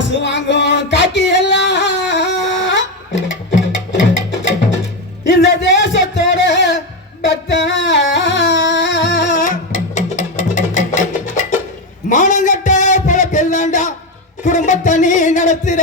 காசு வாங்கும் காக்கி எல்லாம் இந்த தேசத்தோட பக்தனா மானங்கட்ட பழக்கெல்லாண்டா குடும்பத்தை நீ நடத்துற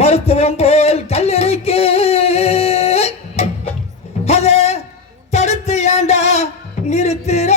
மருத்துவம் போல் கல்லறைக்கு அதை தடுத்து ஏண்டா நிறுத்துற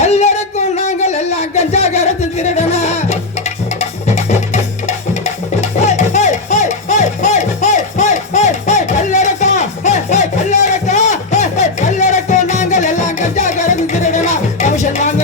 கல்லறைக்கும் நாங்கள் எல்லாம் கஞ்சா கருத்து திருடனா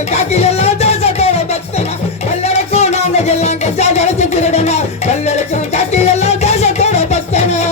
காக்கி எல்லாம் தேசத்தோட பக்தனா கல்லறைக்கும் நாங்க எல்லாம் கஞ்சா கரைச்சு திருடனா கல்லறைக்கும் காக்கி எல்லாம் தேசத்தோட பக்தனா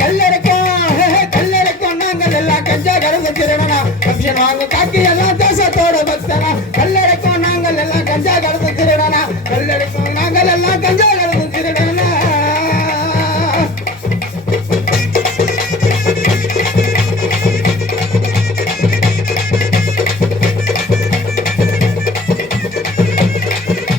கல்லறைக்கும் நாங்கள் எல்லாம் கஞ்சா கரைச்சு திருடனா கமிஷன் வாங்க காக்கி எல்லாம் தேசத்தோட பக்தனா கல்லறைக்கும் நாங்கள் எல்லாம் கஞ்சா கலந்து திருடனா கல்லறைக்கும் நாங்கள் எல்லாம் கஞ்சா கலந்து திருடனா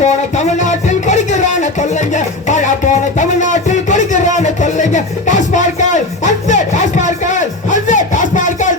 போன தமிழ்நாட்டில் கொடுக்கிறான தொல்லைங்க பாழா போன தமிழ்நாட்டில் கொடுக்கிறான தொல்லைங்க டாஸ்மார்க்கால்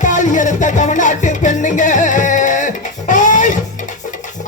தாலி எடுத்த தமிழ்நாட்டு பெண்ணுங்க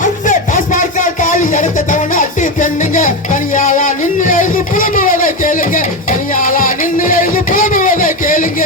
அந்த டாஸ்மார்க்கால் தாலி எடுத்த தமிழ்நாட்டு பெண்ணுங்க தனியாளா நின்று எழுது புலம்புவதை கேளுங்க தனியாளா நின்று எழுது புலம்புவதை கேளுங்க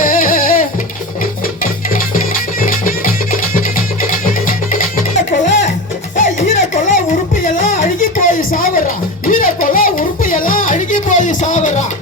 சாவறான் ஈரக்கொள்ள உறுப்பு எல்லாம் அழுகி போய் சாவறான்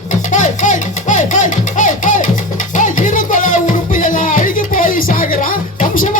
ஈரக்கொள்ள உறுப்பு எல்லாம் அழுகி போய் சாகுறான் கமிஷன்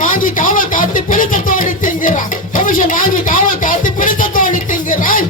வாங்கி காவல் காத்து பிடித்த தோண்டி திங்கிறான் கமிஷன் வாங்கி காவல் காத்து பிடித்த தோண்டி திங்கிறான்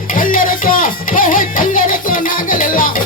கல்லறைக்கும் நாங்கள் எல்லாம்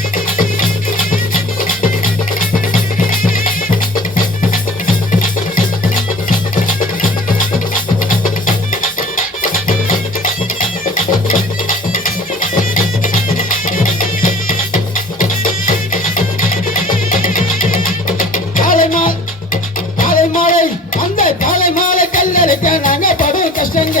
நாங்க படும் கஷ்டங்க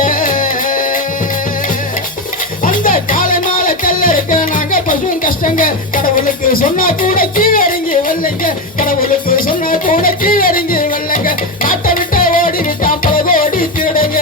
அந்த காலை மாலை கல்லறைக்க நாங்க பசுவும் கஷ்டங்க கடவுளுக்கு சொன்னா கூட கீழடங்கி வரலைங்க கடவுளுக்கு சொன்னா கூட கீழடங்கி வரலைங்க நாட்டை விட்ட ஓடி விட்டான் பல கோடி திருடுங்க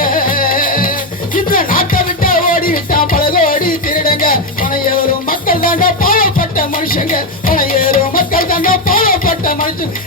இந்த நாட்டை விட்ட ஓடி விட்டான் பல கோடி திருடுங்க பணையேறும் மக்கள் தாண்டா பாவப்பட்ட மனுஷங்க பணையேறும் மக்கள் தாண்டா பாவப்பட்ட மனுஷங்க